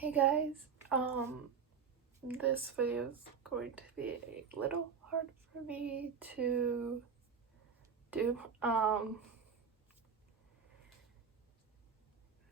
Hey guys, this video is going to be a little hard for me to do.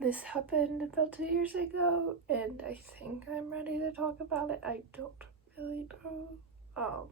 This happened about 2 years ago, and I think I'm ready to talk about it. I don't really know,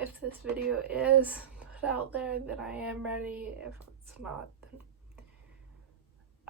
if this video is put out there, then I am ready. If it's not, then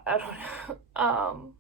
I don't know.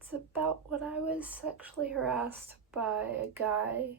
It's about when I was sexually harassed by a guy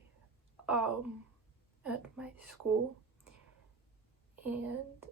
at my school, and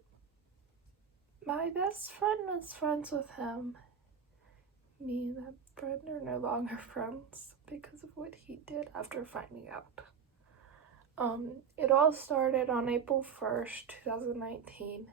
my best friend was friends with him. Me and that friend are no longer friends because of what he did after finding out. It all started on April 1st, 2019.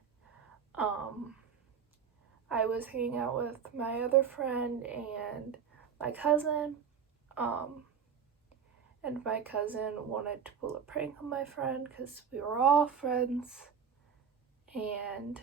I was hanging out with my other friend and my cousin, and my cousin wanted to pull a prank on my friend because we were all friends, and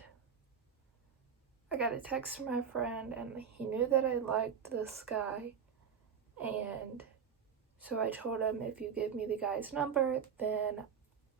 I got a text from my friend, and he knew that I liked this guy, and so I told him, if you give me the guy's number, then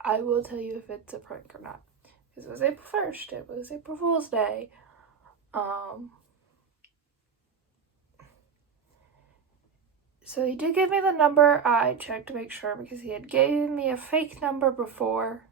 I will tell you if it's a prank or not. Because it was April 1st, it was April Fool's Day. So he did give me the number. I checked to make sure because he had given me a fake number before,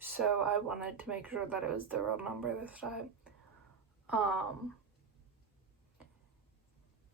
so I wanted to make sure that it was the real number this time.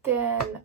Then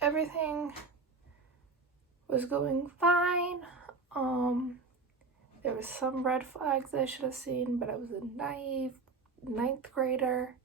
everything was going fine. There was some red flags I should have seen, but I was a naive 9th grader.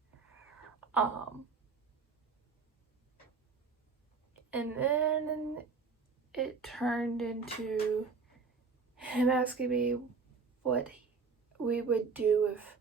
And then it turned into him asking me what we would do if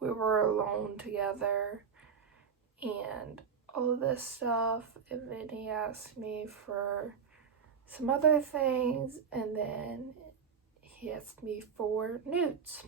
we were alone together and all this stuff. And then he asked me for some other things, and then he asked me for nudes.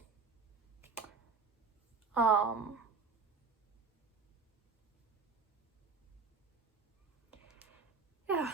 Yeah.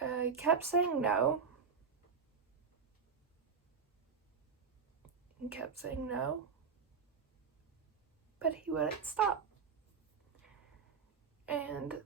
I kept saying no. And kept saying no. But he wouldn't stop. And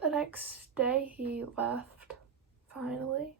the next day he left, finally.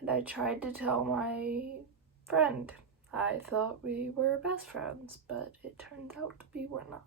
And I tried to tell my friend. I thought we were best friends, but it turns out we were not.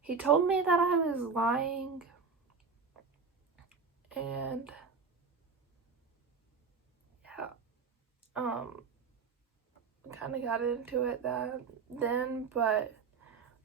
He told me that I was lying, and yeah, kind of got into it then, but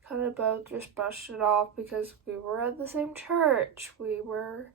kind of both just brushed it off because we were at the same church. We were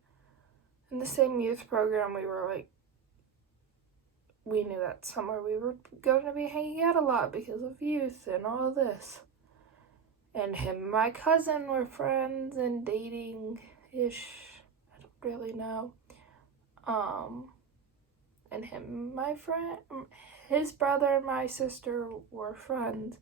in the same youth program. We knew that summer we were going to be hanging out a lot because of youth and all of this. And him and my cousin were friends and dating-ish. I don't really know. And him and my friend, his brother and my sister were friends.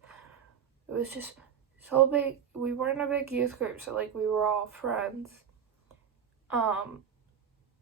It was just so big. We weren't a big youth group, so we were all friends.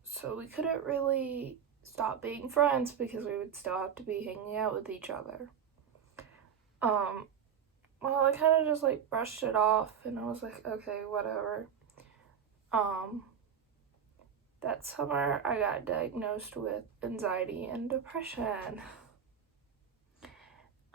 So we couldn't really stop being friends because we would still have to be hanging out with each other. Well, I kind of just brushed it off, and I was like, okay, whatever. That summer I got diagnosed with anxiety and depression.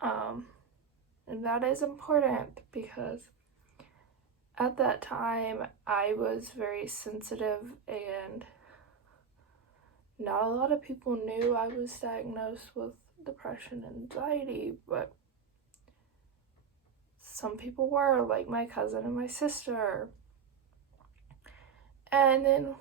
And that is important because at that time I was very sensitive, and not a lot of people knew I was diagnosed with depression and anxiety, but some people were, like my cousin and my sister. And then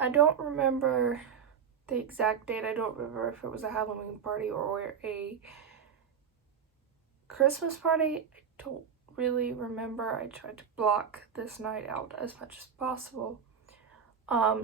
I don't remember the exact date. I don't remember if it was a Halloween party or a Christmas party. I don't really remember. I tried to block this night out as much as possible.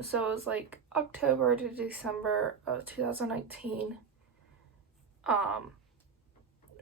So it was October to December of 2019.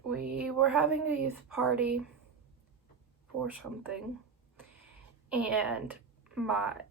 We were having a youth party, for something. And my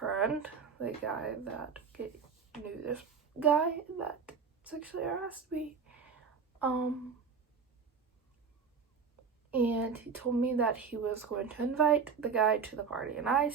friend, the guy that knew this guy that sexually harassed me, and he told me that he was going to invite the guy to the party, and I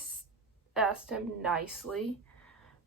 asked him nicely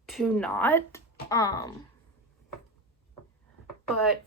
to not, but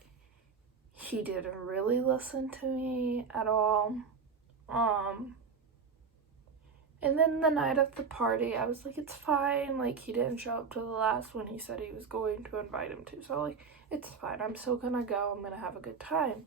he didn't really listen to me at all. And then the night of the party, I was like, it's fine. Like, he didn't show up to the last one he said he was going to invite him to. So, like, it's fine. I'm still gonna go. I'm gonna have a good time.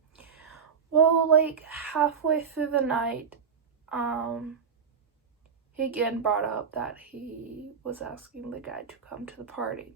Well, like, halfway through the night, he again brought up that he was asking the guy to come to the party.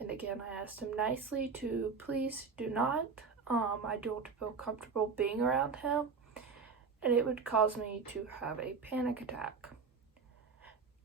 And again, I asked him nicely to please do not. I don't feel comfortable being around him, and it would cause me to have a panic attack.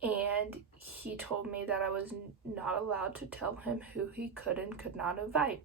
And he told me that I was not allowed to tell him who he could and could not invite.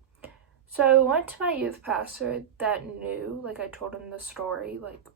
So I went to my youth pastor that knew, like, I told him the story, like,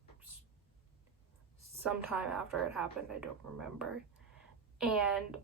sometime after it happened, I don't remember. And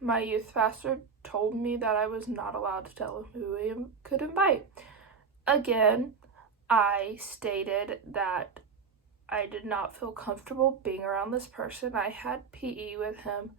my youth pastor told me that I was not allowed to tell him who he could invite. Again, I stated that I did not feel comfortable being around this person. I had PE with him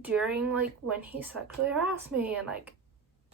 during, like, when he sexually harassed me, and, like,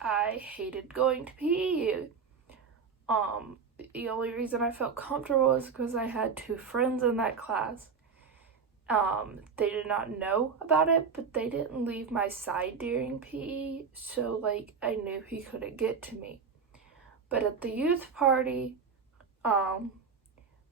I hated going to PE. The only reason I felt comfortable is because I had 2 friends in that class. They did not know about it, but they didn't leave my side during PE, so, like, I knew he couldn't get to me. But at the youth party,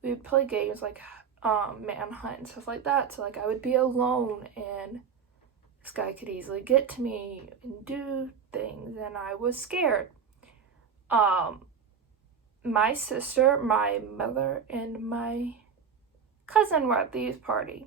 we would play games like Manhunt and stuff like that, so, like, I would be alone, and this guy could easily get to me and do things, and I was scared. My sister, my mother, and my cousin were at the youth party.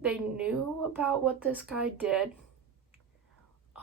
They knew about what this guy did.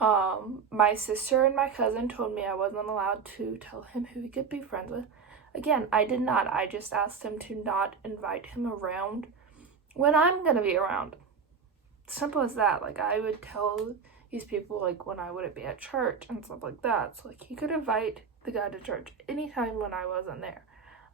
My sister and my cousin told me I wasn't allowed to tell him who he could be friends with. Again, I did not. I just asked him to not invite him around when I'm gonna be around. Simple as that. Like, I would tell these people, like, when I wouldn't be at church and stuff like that. So, like, he could invite the guy to church anytime when I wasn't there.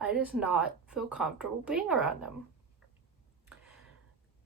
I just not feel comfortable being around him.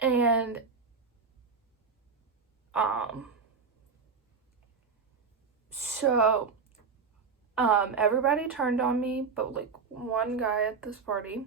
And, so, everybody turned on me, but, like, one guy at this party.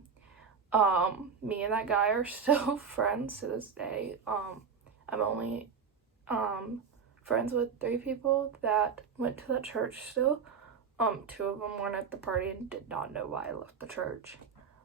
Me and that guy are still friends to this day. I'm only, friends with 3 people that went to that church still. 2 of them weren't at the party and did not know why I left the church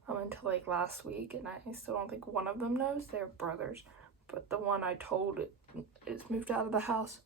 until, like, last week, and I still don't think one of them knows. They're brothers, but the one I told is moved out of the house.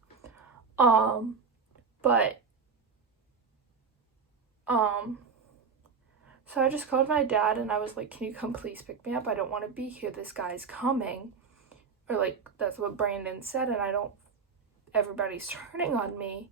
So I just called my dad and I was like, can you come please pick me up? I don't want to be here. This guy's coming. Or, like, that's what Brandon said, and everybody's turning on me.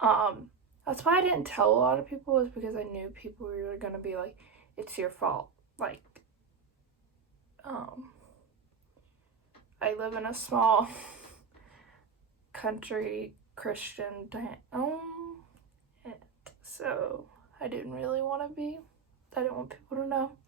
That's why I didn't tell a lot of people, is because I knew people were gonna be like, it's your fault. Like, I live in a small country Christian town, so I didn't really want to be. I didn't want people to know.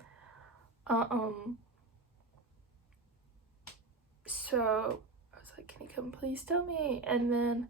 So I was like, can you come please tell me? And then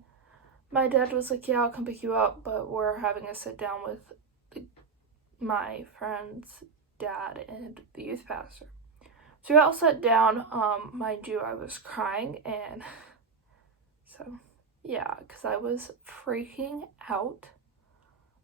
my dad was like, yeah, I'll come pick you up, but we're having a sit down with my friend's dad and the youth pastor. So we all sat down. Mind you, I was crying, and so, yeah, because I was freaking out.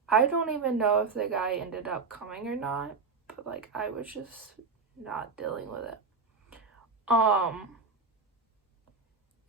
I don't even know if the guy ended up coming or not, but, like, I was just not dealing with it.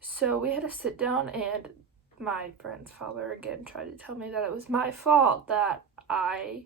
So we had to sit down, and my friend's father again tried to tell me that it was my fault, that I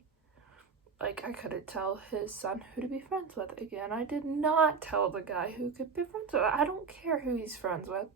couldn't tell his son who to be friends with. Again, I did not tell the guy who could be friends with. I don't care who he's friends with,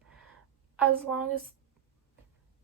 as long as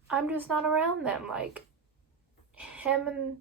I'm just not around them. Like, him and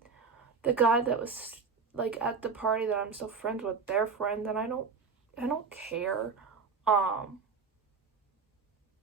the guy that was like at the party that I'm still friends with, they're friends, and I don't care.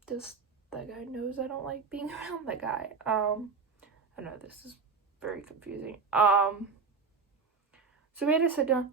Just that guy knows I don't like being around the guy. I know this is very confusing. So we had to sit down,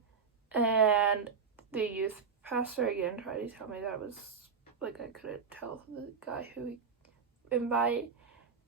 and the youth pastor again tried to tell me that was like I couldn't tell the guy who we invite,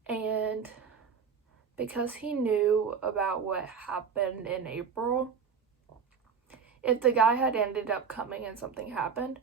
and because he knew about what happened in April, if the guy had ended up coming and something happened,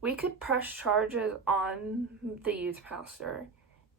we could press charges on the youth pastor.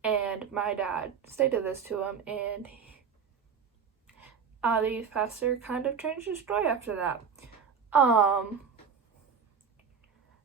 And my dad stated this to him, and the youth pastor kind of changed his story after that.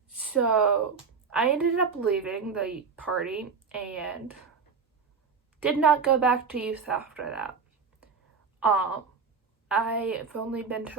So I ended up leaving the party and did not go back to youth after that. I've only been to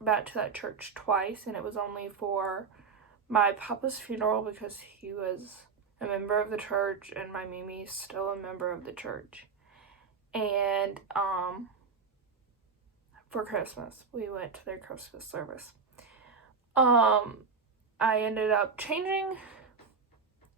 back to that church twice, and it was only for my papa's funeral because he was a member of the church, and my Mimi's still a member of the church. And for Christmas, we went to their Christmas service. I ended up changing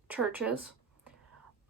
churches.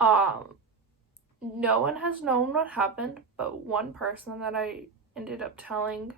No one has known what happened, but one person that I ended up telling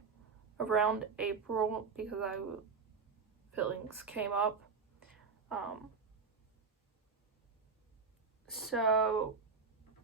around April because feelings came up.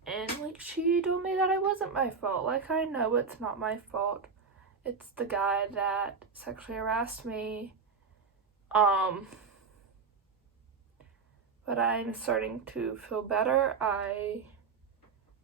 And like she told me that it wasn't my fault. Like I know it's not my fault. It's the guy that sexually harassed me. But I'm starting to feel better. I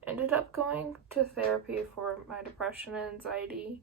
ended up going to therapy for my depression and anxiety,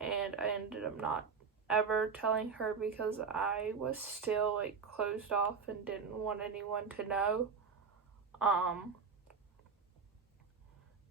and I ended up not ever telling her because I was still like closed off and didn't want anyone to know.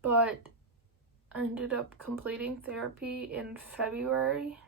But I ended up completing therapy in February.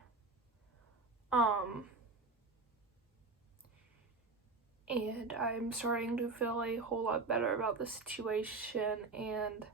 And I'm starting to feel a whole lot better about the situation, and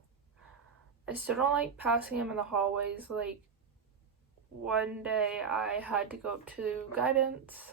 I still don't like passing him in the hallways. Like, one day I had to go up to guidance,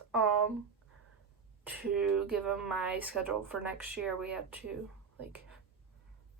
to give him my schedule for next year. We had to, like,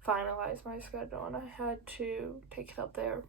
finalize my schedule, and I had to take it up there.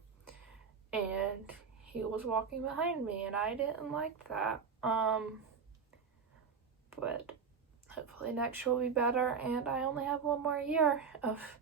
And he was walking behind me, and I didn't like that. But hopefully next year will be better, and I only have one more year of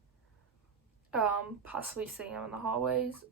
possibly seeing him in the hallways.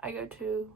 I go to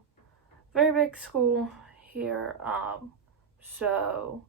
a very big school here, so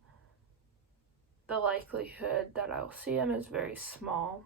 the likelihood that I'll see him is very small,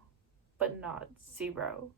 but not zero,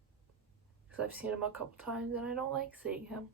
because I've seen him a couple times and I don't like seeing him.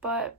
But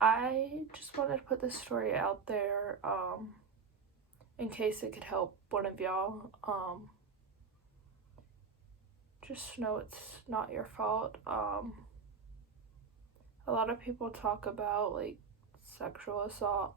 I just wanted to put this story out there, in case it could help one of y'all. Just know it's not your fault. A lot of people talk about like sexual assault,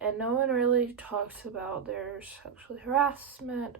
and no one really talks about their sexual harassment.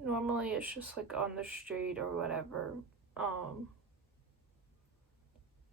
Normally it's just like on the street or whatever. No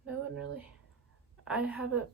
one really. I haven't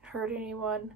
heard anyone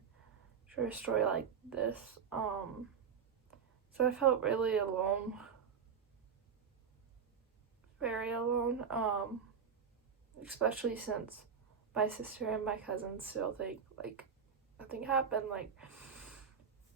share a story like this. So I felt really alone. Very alone. Especially since my sister and my cousin still think like nothing happened. Like,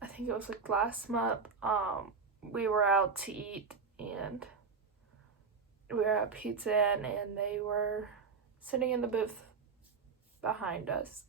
I think it was like last month, we were out to eat, and we were at Pizza Inn, and they were sitting in the booth behind us.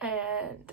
And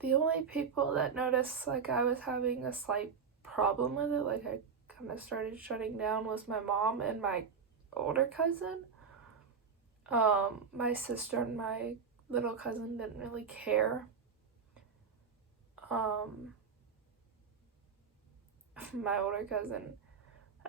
the only people that noticed like I was having a slight problem with it, like I kind of started shutting down, was my mom and my older cousin. My sister and my little cousin didn't really care. My older cousin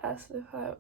asked if I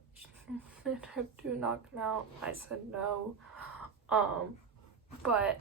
wanted her to knock him out. I said no. But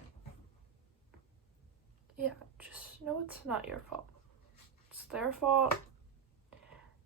yeah, just know it's not your fault. It's their fault.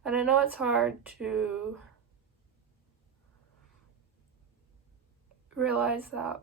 And I know it's hard to realize that,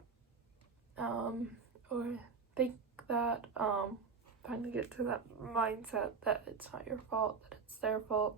or think that, trying to get to that mindset that it's not your fault, that it's their fault,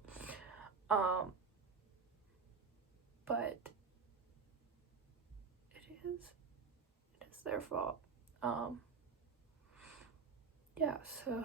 but it is their fault. Yeah, so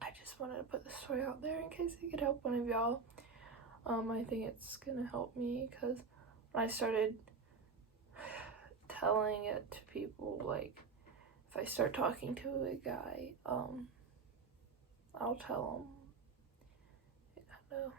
I just wanted to put the story out there in case it could help one of y'all. I think it's gonna help me, because when I started telling it to people, like, if I start talking to a guy, I'll tell him it kind of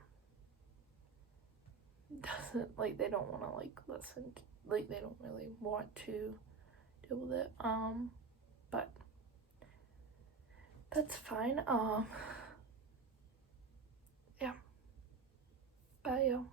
doesn't, like, they don't want to, like, listen to, like, they don't really want to deal with it, but that's fine. Yeah, bye y'all.